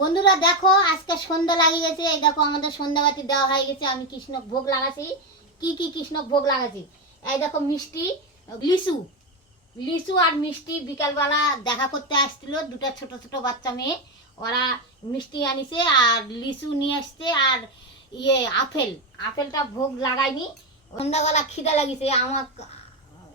বন্ধুরা দেখো, আজকে সন্ধ্যা লাগিয়ে গেছে। এই দেখো আমাদের সন্ধ্যাবাতি দেওয়া হয়ে গেছে। আমি কৃষ্ণ ভোগ লাগাছি। কি কি কৃষ্ণ ভোগ লাগাছি, এই দেখো মিষ্টি, লিচু লিচু আর মিষ্টি। বিকালবেলা দেখা করতে আসছিল দুটো ছোট ছোট বাচ্চা মেয়ে, ওরা মিষ্টি আনিছে আর লিচু নিয়ে আসছে। আর আপেলটা ভোগ লাগাইনি। সন্ধ্যাবেলা খিদা লাগিছে আমার,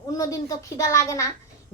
অন্যদিন তো খিদা লাগে না।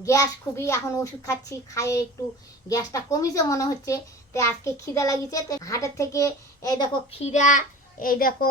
গ্যাস খুবই, এখন ওষুধ খাচ্ছি, খাইয়ে একটু গ্যাসটা কমিছে মনে হচ্ছে। তো আজকে খিদা লাগিছে, তো হাটের থেকে এই দেখো ক্ষীরা, এই দেখো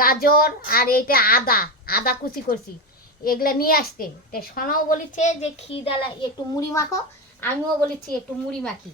গাজর, আর এইটা আদা আদা কুচি করছি, এগুলো নিয়ে আসতে। তো সোনাও বলেছে যে খিদা একটু মুড়ি মাখো, আমিও বলেছি একটু মুড়ি মাখি।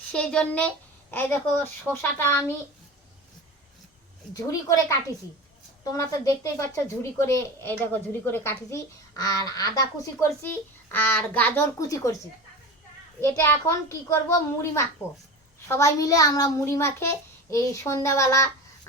সেই জন্যে এই দেখো শসাটা আমি ঝুরি করে কাটিছি, তোমরা তো দেখতেই পাচ্ছ ঝুরি করে। এই দেখো ঝুরি করে কাটিছি, আর আদা কুচি করছি, আর গাজর কুচি করছি। এটা এখন কি করব, মুড়ি মাখবো। সবাই মিলে আমরা মুড়ি মাখে এই সন্ধ্যাবেলা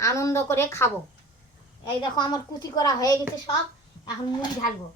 আনন্দ করে খাবো। এই দেখো আমার কুচি করা হয়ে গেছে সব, এখন মুড়ি ঢালবো।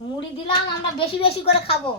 মুড়ি দিলাম, আমরা বেশি বেশি করে খাবো।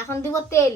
এখন দিব তেল।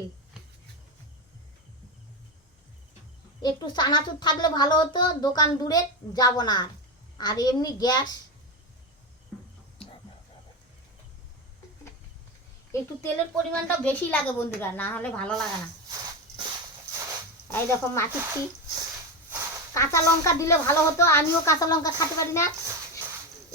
একটু চানাচুর থাকলে ভালো হতো, দোকান দূরে যাব না। আর এমনি গ্যাস, একটু তেলের পরিমাণটা বেশি লাগে বন্ধুরা, না হলে ভালো লাগে না। এই দেখো মাখিচ্ছি। কাঁচা লঙ্কা দিলে ভালো হতো, আমিও কাঁচা লঙ্কা খেতে পারি না,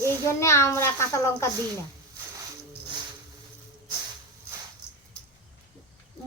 এই জন্যে আমরা কাঁচা লঙ্কা দিই না।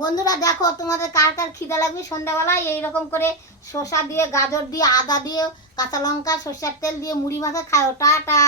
বন্ধুরা দেখো, তোমাদের কার কার খিদা লাগবে সন্ধ্যাবেলায় এইরকম করে শসা দিয়ে, গাজর দিয়ে, আদা দিয়ে, কাঁচা লঙ্কা, সরষের তেল দিয়ে মুড়ি মাখা খাও। টাটা।